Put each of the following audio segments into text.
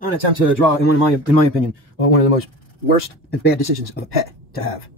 I'm going to attempt to draw, in my opinion, one of the most worst and bad decisions of a pet to have.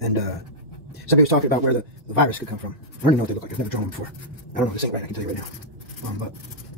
And somebody was talking about where the virus could come from. I don't even know what they look like. I've never drawn them before. I don't know if this ain't right. I can tell you right now. But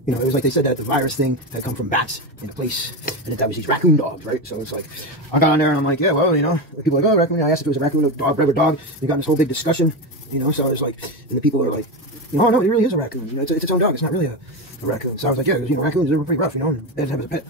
you know, it was like they said that the virus thing had come from bats in a place, and that was these raccoon dogs, right? So it's like, I got on there and I'm like, yeah, well, you know, people are like, oh, raccoon. I asked if it was a raccoon, a dog, whatever dog. We got in this whole big discussion, you know. So it's like, and the people are like, you know, oh no, it really is a raccoon. You know, it's its own dog. It's not really a raccoon. So I was like, yeah, because, you know, raccoons are pretty rough, you know, and bad to have as a pet.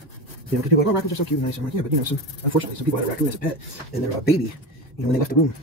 You know, because people are like, oh, raccoons are so cute and nice. I'm like, yeah, but you know, unfortunately, some people had a raccoon as a pet, and they're a baby. You know, when they left the room,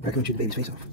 raccoon chewed the baby's face off.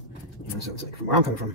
You know, so it's like, from where I'm coming from,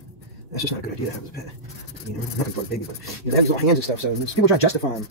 that's just not a good idea to have as a pet. You know, nothing for the baby, but you know, they have these little hands and stuff. So people try to justify them.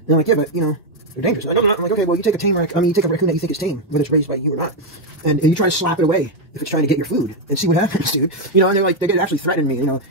And I'm like, yeah, but you know, they're dangerous. I'm like, okay, well, you take a tame raccoon. I mean, you take a raccoon that you think is tame, whether it's raised by you or not, and you try to slap it away if it's trying to get your food, and see what happens, dude. You know, and they're like, they actually threatened me. You know,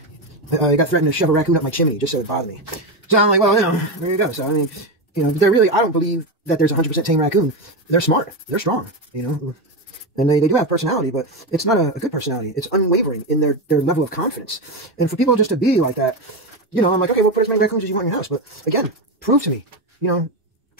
I got threatened to shove a raccoon up my chimney just so it bothered me. So I'm like, well, you know, there you go. So I mean, you know, they're really, I don't believe that there's 100% tame raccoon. They're smart. They're strong. You know. And they do have personality, but it's not a good personality. It's unwavering in their level of confidence. And for people just to be like that, you know, I'm like, okay, well, put as many raccoons as you want in your house. But again, prove to me, you know,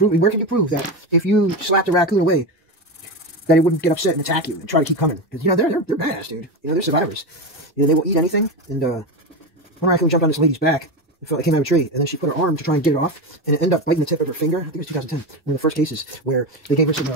where can you prove that if you slapped a raccoon away, that it wouldn't get upset and attack you and try to keep coming? Because, you know, they're badass, dude. You know, they're survivors. You know, they will eat anything. And one raccoon jumped on this lady's back. It felt like it came out of a tree, and then she put her arm to try and get it off, and it ended up biting the tip of her finger. I think it was 2010, one of the first cases where they gave her some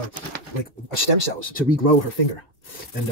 like stem cells to regrow her finger, and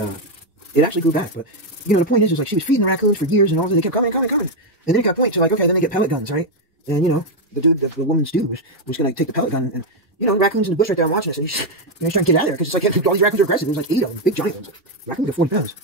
it actually grew back. But you know, the point is like she was feeding the raccoons for years, and all of a sudden they kept coming, and then it got a point to like, okay, then they get pellet guns, right? And you know, the woman's dude was going to take the pellet gun, and you know, the raccoons in the bush right there, I'm watching this, and he's trying to get out of there because it's like, yeah, all these raccoons are aggressive. There's like 8 of them, big giant ones. Raccoons are 40 pounds.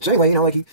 So anyway, you know, like you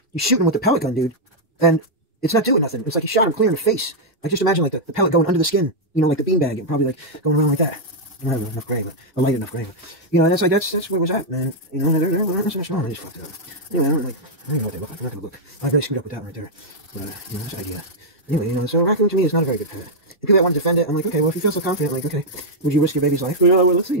shoot him with the pellet gun, dude, and it's not doing nothing. It's like he shot him clear in the face. Like, just imagine, like, the pellet going under the skin, you know, like the beanbag, and probably, like, going around like that. I don't have enough gray, but a light enough gray. But, you know, and it's like, that's where it was at, man. You know, they're not so small. They just fucked up. Anyway, I don't even know what they look like. I'm not going to look. I really screwed up with that right there. But, you know, that's the idea. Anyway, you know, so a raccoon to me is not a very good pet. If people that want to defend it, I'm like, okay, well, if you feel so confident, like, okay, would you risk your baby's life? Well, let's see,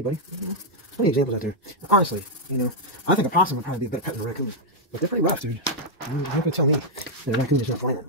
buddy. You know, there's plenty of examples out there. Honestly, you know, I think a possum would probably be a better pet than a raccoon. But they're pretty rough, dude. You're not going to tell me that a raccoon is not violent.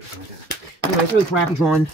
Anyway, it's really crappy drawing.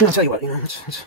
I'll tell you what, you know, let's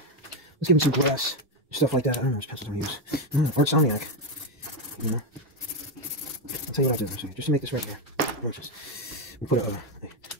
give him some glass, stuff like that. I don't know which pencils I'm going to use. Art Somniac. You know. I'll tell you what I'll do. Just to make this right here. We'll put we'll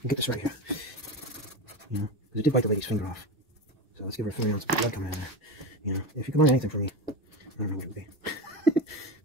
get this right here. You know, because it did bite the lady's finger off. So let's give her 3 ounces of blood coming in there. You know, if you can learn anything from me, I don't know what it would be.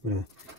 But,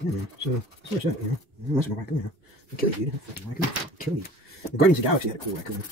yeah, man. So, that's that, you know. Unless we're a raccoon, you know. I'll kill you, dude. Fucking raccoon. I'll kill you. The Guardians of the Galaxy had a cool raccoon.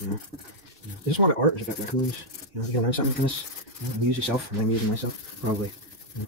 You know. There's a lot of art about raccoons. You know, you gotta learn something from this. You know, amuse yourself. I'm amusing myself, probably. You know.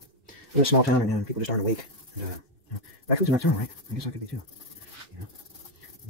We're in a small town right now, and people just aren't awake. And, you know, raccoons are nocturnal, right? I guess I could be too. You know.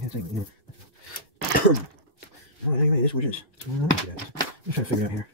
Yeah, it's like, you know. Oh, anyway, this was just. I don't know what that is. I'm just trying to figure it out here.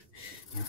Yeah.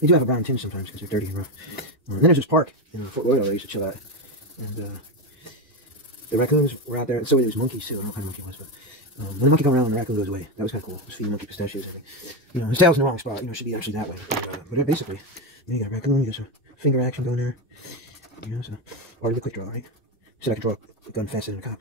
They do have a brown tinge sometimes because they're dirty and rough. And then there's this park in Fort Lauderdale I used to chill at. And the raccoons were out there, and so were these monkeys too. I don't know what kind of monkey it was, but when the monkey goes around and the raccoon goes away, that was kind of cool. Just feeding the monkey pistachios, I think. You know, his tail's in the wrong spot. You know, it should be actually that way. But basically, you got a raccoon, you got some finger action going there. You know, so already the quick draw, right? Said I could draw a gun faster than a cop.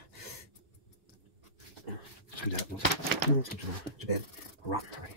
Screw that. It's bad. Rotten already.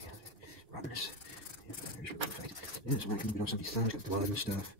Rottenness. Yeah, there's your perfect. Yeah, this raccoon been on somebody's thumb. It's got blood and stuff.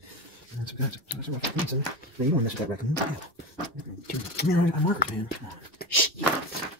That's a rough piece. Man, you don't want to mess with that raccoon. Yeah. Man, I'm markers, man. Come on. Shh. I'll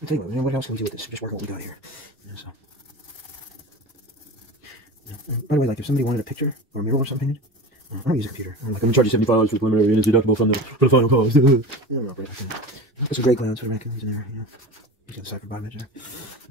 tell you what, man, what else can we do with this? Just work on what we got here. You know, so. You know, by the way, like, if somebody wanted a picture or a mural or something, I don't use a computer. I'm like, I'm going to charge you $75 for the preliminary and it's deductible from the final cost. Put some gray clouds for the raccoons in there, you know. You got the side for bottom edge there.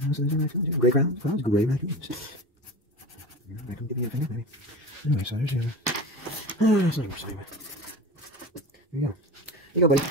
You know, so there's raccoons. Gray clouds, gray raccoons. You know, raccoon give me a finger, maybe. Anyway, so there's the other. That's not even sorry, man. There you go. There you go, buddy.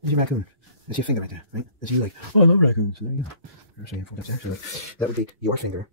There's your raccoon. That's your finger right there, right? That's you like, oh, I love raccoons. So there you go. There's your that's actually like, that would be your finger.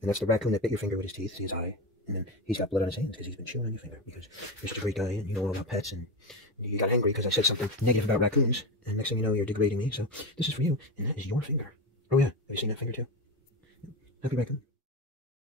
And that's the raccoon that bit your finger with his teeth, see his eye. And then he's got blood on his hands because he's been chewing on your finger. Because you're such a great guy and you know all about pets. And you got angry because I said something negative about raccoons. And next thing you know, you're degrading me. So this is for you. And that is your finger. Oh, yeah. Have you seen that finger too? Happy raccoon.